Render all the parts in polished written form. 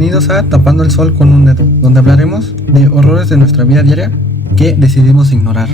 Bienvenidos a Tapando el Sol con un Dedo, donde hablaremos de horrores de nuestra vida diaria que decidimos ignorar.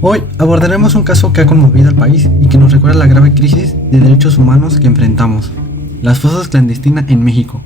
Hoy abordaremos un caso que ha conmovido al país y que nos recuerda la grave crisis de derechos humanos que enfrentamos: las fosas clandestinas en México.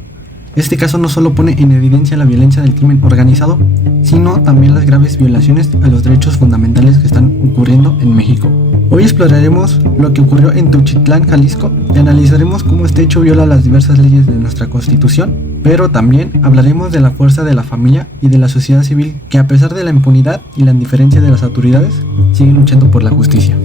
Este caso no solo pone en evidencia la violencia del crimen organizado, sino también las graves violaciones a los derechos fundamentales que están ocurriendo en México. Hoy exploraremos lo que ocurrió en Teuchitlán, Jalisco, y analizaremos cómo este hecho viola las diversas leyes de nuestra Constitución, pero también hablaremos de la fuerza de la familia y de la sociedad civil que, a pesar de la impunidad y la indiferencia de las autoridades, siguen luchando por la justicia.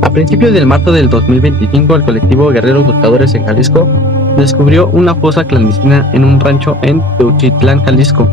A principios del marzo del 2025, el colectivo Guerreros Buscadores en Jalisco descubrió una fosa clandestina en un rancho en Teuchitlán, Jalisco.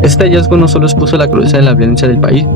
Este hallazgo no solo expuso la crudeza de la violencia del país,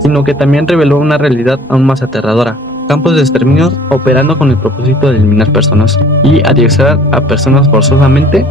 sino que también reveló una realidad aún más aterradora: campos de exterminio operando con el propósito de eliminar personas y adiestrar a personas forzosamente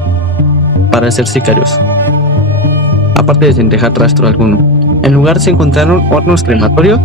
para ser sicarios, aparte de sin dejar rastro alguno. En el lugar se encontraron hornos crematorios,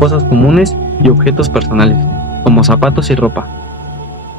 fosas comunes y objetos personales, como zapatos y ropa,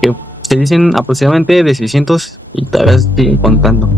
que se dicen aproximadamente de 600 y todavía siguen contando.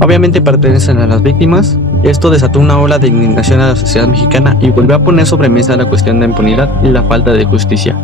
Obviamente pertenecen a las víctimas. Esto desató una ola de indignación a la sociedad mexicana y volvió a poner sobre mesa la cuestión de impunidad y la falta de justicia.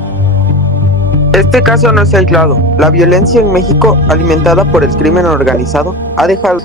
Este caso no es aislado. La violencia en México, alimentada por el crimen organizado, ha dejado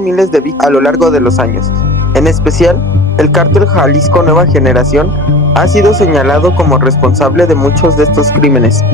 miles de víctimas a lo largo de los años. En especial, el cártel Jalisco Nueva Generación ha sido señalado como responsable de muchos de estos crímenes.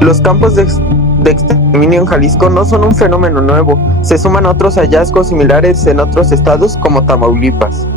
Los campos de exterminio en Jalisco no son un fenómeno nuevo, se suman otros hallazgos similares en otros estados como Tamaulipas.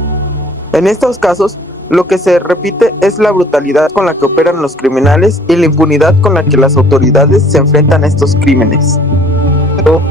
En estos casos, lo que se repite es la brutalidad con la que operan los criminales y la impunidad con la que las autoridades se enfrentan a estos crímenes.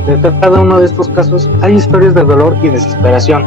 Detrás de cada uno de estos casos hay historias de dolor y desesperación.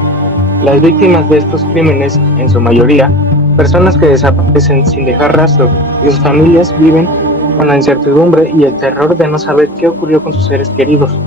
Las víctimas de estos crímenes, en su mayoría, personas que desaparecen sin dejar rastro, y sus familias viven con la incertidumbre y el terror de no saber qué ocurrió con sus seres queridos.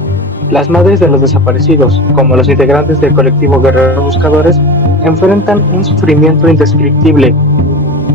Las madres de los desaparecidos, como los integrantes del colectivo Guerreros Buscadores, enfrentan un sufrimiento indescriptible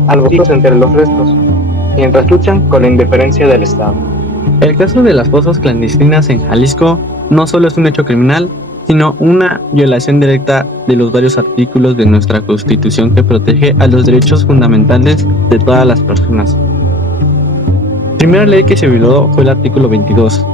al vacíos entre los restos, mientras luchan con la indiferencia del Estado. El caso de las fosas clandestinas en Jalisco no solo es un hecho criminal, sino una violación directa de los varios artículos de nuestra Constitución que protege a los derechos fundamentales de todas las personas. La primera ley que se violó fue el artículo 22,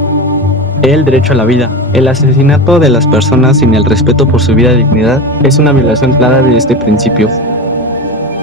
el derecho a la vida. El asesinato de las personas sin el respeto por su vida y dignidad es una violación clara de este principio.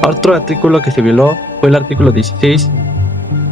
Otro artículo que se violó fue el artículo 16,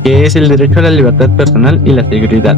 que es el derecho a la libertad personal y la seguridad.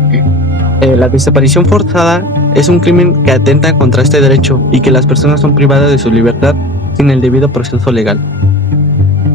La desaparición forzada es un crimen que atenta contra este derecho y que las personas son privadas de su libertad sin el debido proceso legal.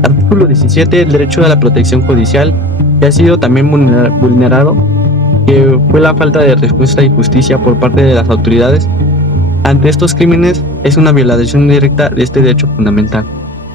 Artículo 17, el derecho a la protección judicial, que ha sido también vulnerado, que fue la falta de respuesta y justicia por parte de las autoridades ante estos crímenes. Es una violación directa de este derecho fundamental.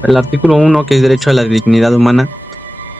El artículo 1, que es derecho a la dignidad humana,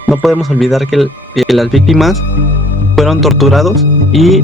no podemos olvidar que las víctimas fueron torturados y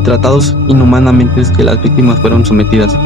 tratados inhumanamente, que las víctimas fueron sometidas.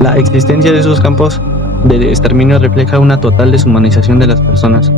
La existencia de esos campos de exterminio refleja una total deshumanización de las personas.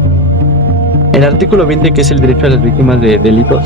El artículo 20, que es el derecho a las víctimas de delitos,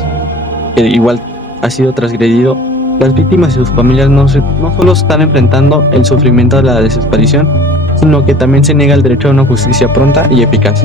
que igual ha sido transgredido. Las víctimas y sus familias no solo están enfrentando el sufrimiento de la desesperación, sino que también se niega el derecho a una justicia pronta y eficaz.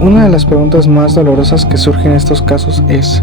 Una de las preguntas más dolorosas que surgen en estos casos es: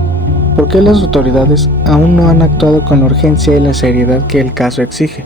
¿por qué las autoridades aún no han actuado con la urgencia y la seriedad que el caso exige?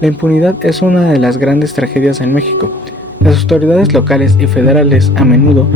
La impunidad es una de las grandes tragedias en México. Las autoridades locales y federales a menudo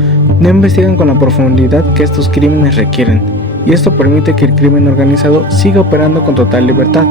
no investigan con la profundidad que estos crímenes requieren, y esto permite que el crimen organizado siga operando con total libertad.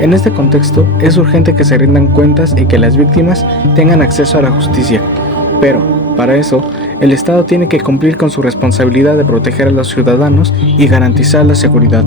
En este contexto, es urgente que se rindan cuentas y que las víctimas tengan acceso a la justicia. Pero, para eso, el Estado tiene que cumplir con su responsabilidad de proteger a los ciudadanos y garantizar la seguridad.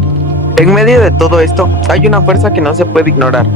En medio de todo esto, hay una fuerza que no se puede ignorar: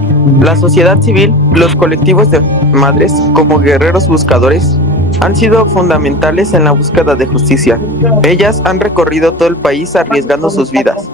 la sociedad civil. Los colectivos de madres, como Guerreros Buscadores, han sido fundamentales en la búsqueda de justicia. Ellas han recorrido todo el país arriesgando sus vidas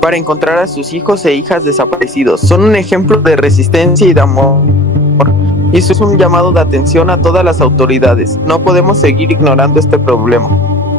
para encontrar a sus hijos e hijas desaparecidos. Son un ejemplo de resistencia y de amor. Y eso es un llamado de atención a todas las autoridades. No podemos seguir ignorando este problema.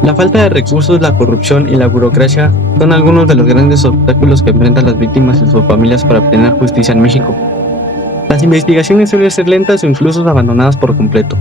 La falta de recursos, la corrupción y la burocracia son algunos de los grandes obstáculos que enfrentan las víctimas y sus familias para obtener justicia en México. Las investigaciones suelen ser lentas o incluso abandonadas por completo.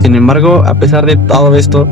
Sin embargo, a pesar de todo esto,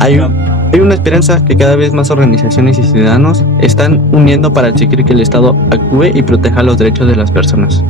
hay una esperanza que cada vez más organizaciones y ciudadanos están uniendo para exigir que el Estado actúe y proteja los derechos de las personas.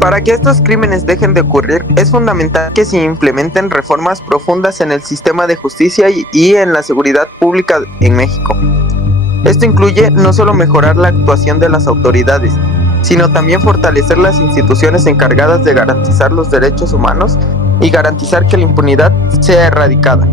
Para que estos crímenes dejen de ocurrir, es fundamental que se implementen reformas profundas en el sistema de justicia y en la seguridad pública en México. Esto incluye no solo mejorar la actuación de las autoridades, sino también fortalecer las instituciones encargadas de garantizar los derechos humanos y garantizar que la impunidad sea erradicada.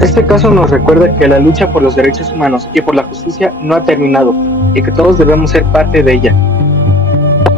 Este caso nos recuerda que la lucha por los derechos humanos y por la justicia no ha terminado y que todos debemos ser parte de ella.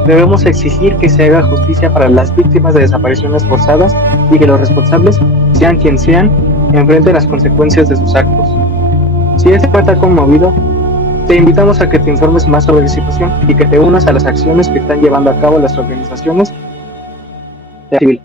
Debemos exigir que se haga justicia para las víctimas de desapariciones forzadas y que los responsables, sean quien sean, enfrenten las consecuencias de sus actos. Si este tema te ha conmovido, te invitamos a que te informes más sobre la situación y que te unas a las acciones que están llevando a cabo las organizaciones de civil.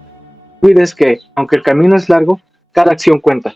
Cuides que, aunque el camino es largo, cada acción cuenta.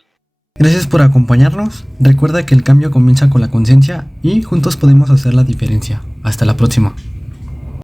Gracias por acompañarnos. Recuerda que el cambio comienza con la conciencia y juntos podemos hacer la diferencia. Hasta la próxima.